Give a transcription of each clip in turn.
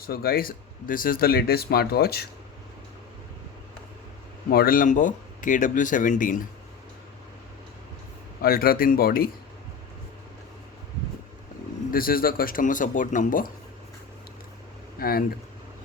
So guys, this is the latest smartwatch, model number KW17, ultra thin body. This is the customer support number, and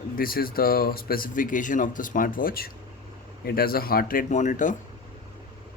this is the specification of the smartwatch. It has a heart rate monitor,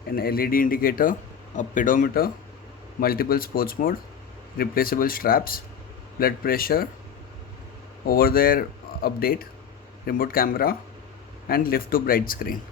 an LED indicator, a pedometer, multiple sports mode, replaceable straps, blood pressure, over the air update, remote camera, and lift to bright screen.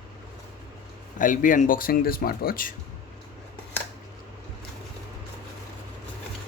I'll be unboxing the smartwatch.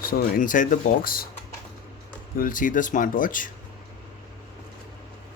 So inside the box you will see the smartwatch,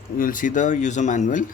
you will see the user manual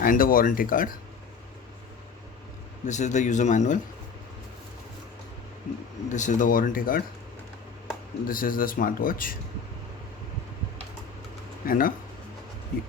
and the warranty card. This is the user manual, this is the warranty card, this is the smartwatch, and a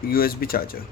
USB charger.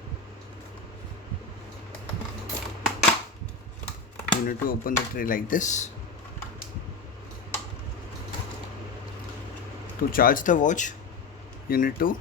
You need to open the tray like this. To charge the watch, you need to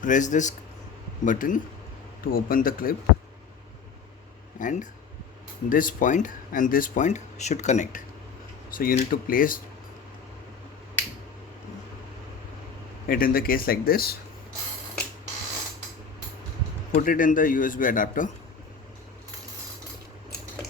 press this button to open the clip, and this point and this point should connect. So you need to place it in the case like this, put it in the USB adapter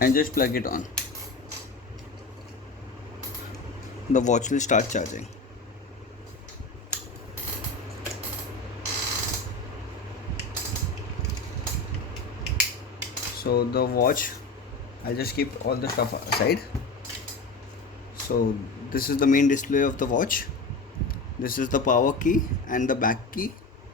and just plug it on. The watch will start charging. So the watch, I'll just keep all the stuff aside. So this is the main display of the watch. This is the power key and the back key,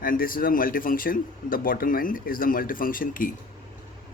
and this is a multifunction. The bottom end is the multifunction key.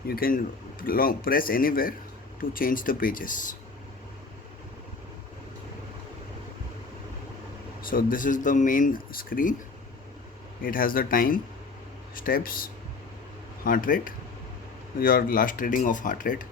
You can press anywhere to change the pages. So this is the main screen. It has the time, steps, heart rate, your last reading of heart rate.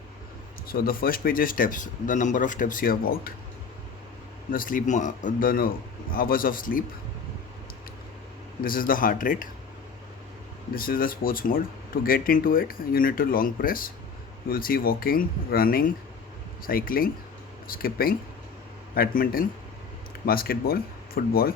So the first page is steps, the number of steps you have walked, the sleep, the hours of sleep. This is the heart rate. This is the sports mode. To get into it, you need to long press. You will see walking, running, cycling, skipping, badminton, basketball, football,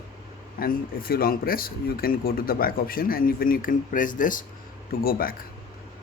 and if you long press, you can go to the back option, and even you can press this to go back.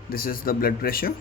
This is the blood pressure.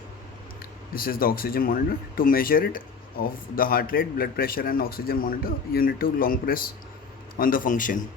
This is the oxygen monitor. To measure it of the heart rate, blood pressure, and oxygen monitor, you need to long press on the function,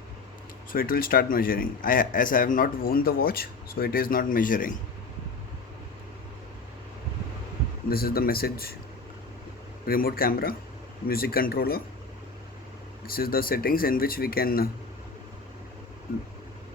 so it will start measuring. As I have not worn the watch, so it is not measuring. This is the message, remote camera, music controller. This is the settings in which we can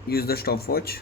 use the stopwatch,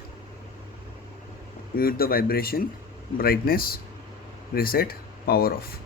mute the vibration, brightness, reset, power off.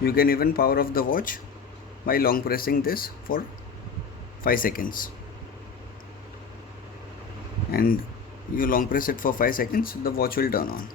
You can even power off the watch by long pressing this for 5 seconds, and you long press it for 5 seconds, the watch will turn on.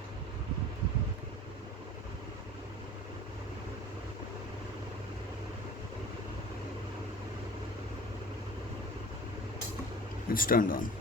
It's turned on.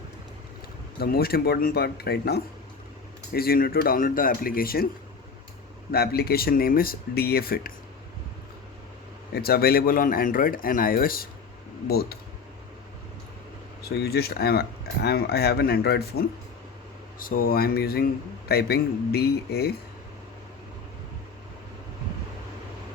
The most important part right now is you need to download the application. The application name is DA Fit. It's available on Android and iOS both. So you just I have an Android phone, so I'm typing DA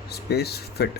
space fit.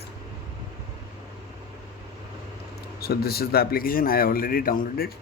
So this is the application. I already downloaded it.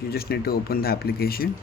You just need to open the application.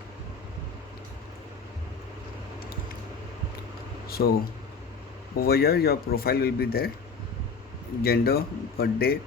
So over here your profile will be there, gender, birth date,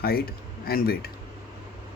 height, and weight.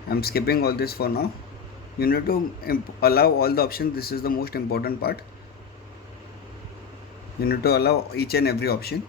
I'm skipping all this for now. You need to allow all the options. This is the most important part. You need to allow each and every option.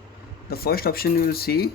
The first option you will see,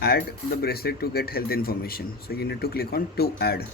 add the bracelet to get health information. So you need to click on to add.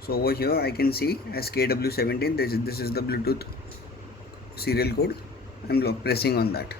So over here I can see as KW17. This is the Bluetooth serial code. I'm pressing on that.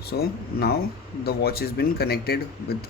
So now the watch has been connected with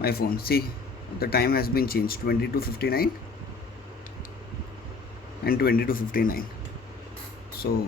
my phone. See, the time has been changed, 22:59 and 22:59. So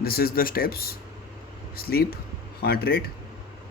this is the steps: sleep, heart rate,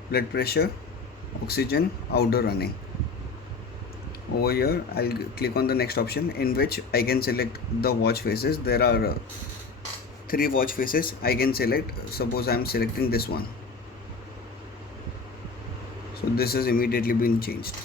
blood pressure, oxygen, outdoor running. Over here I'll click on the next option, in which I can select the watch faces. There are 3 watch faces I can select. Suppose I am selecting this one, so this has immediately been changed.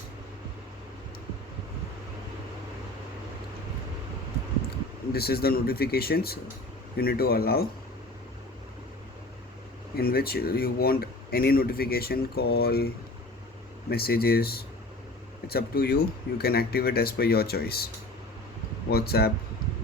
This is the notifications you need to allow, in which you want any notification, call, messages. It's up to you. You can activate as per your choice. WhatsApp,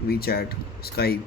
WeChat, Skype.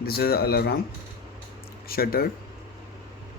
This is alarm, shutter,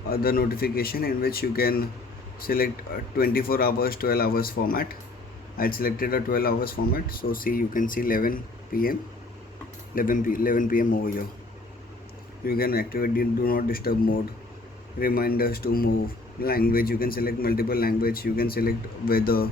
other notification, in which you can select 24 hours, 12 hours format. I selected a 12 hours format. So see, you can see 11 p.m. 11 p.m. over here. You can activate the do not disturb mode, reminders to move, language. You can select multiple language. You can select weather,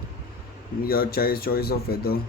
your choice of weather.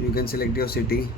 You can select your city.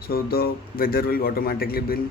So the weather will automatically be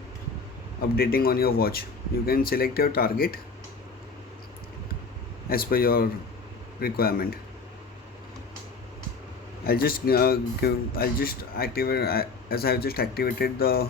updating on your watch. You can select your target as per your requirement. I'll just activate, as I've just activated the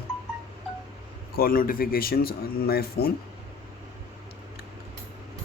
call notifications on my phone.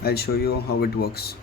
I'll show you how it works.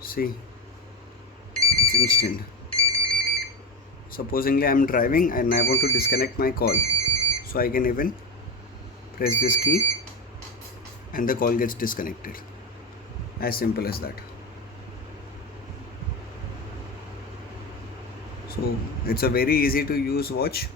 See, it's instant. Supposingly I'm driving and I want to disconnect my call, so I can even press this key and the call gets disconnected. As simple as that. So it's a very easy to use watch,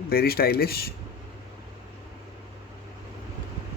very stylish,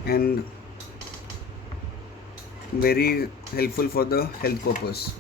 and very helpful for the health purpose.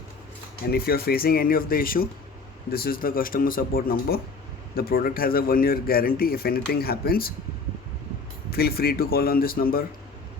And if you're facing any of the issue, this is the customer support number. The product has a 1-year guarantee. If anything happens, feel free to call on this number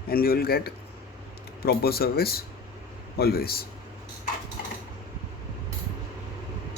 and you will get proper service always.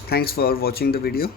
Thanks for watching the video.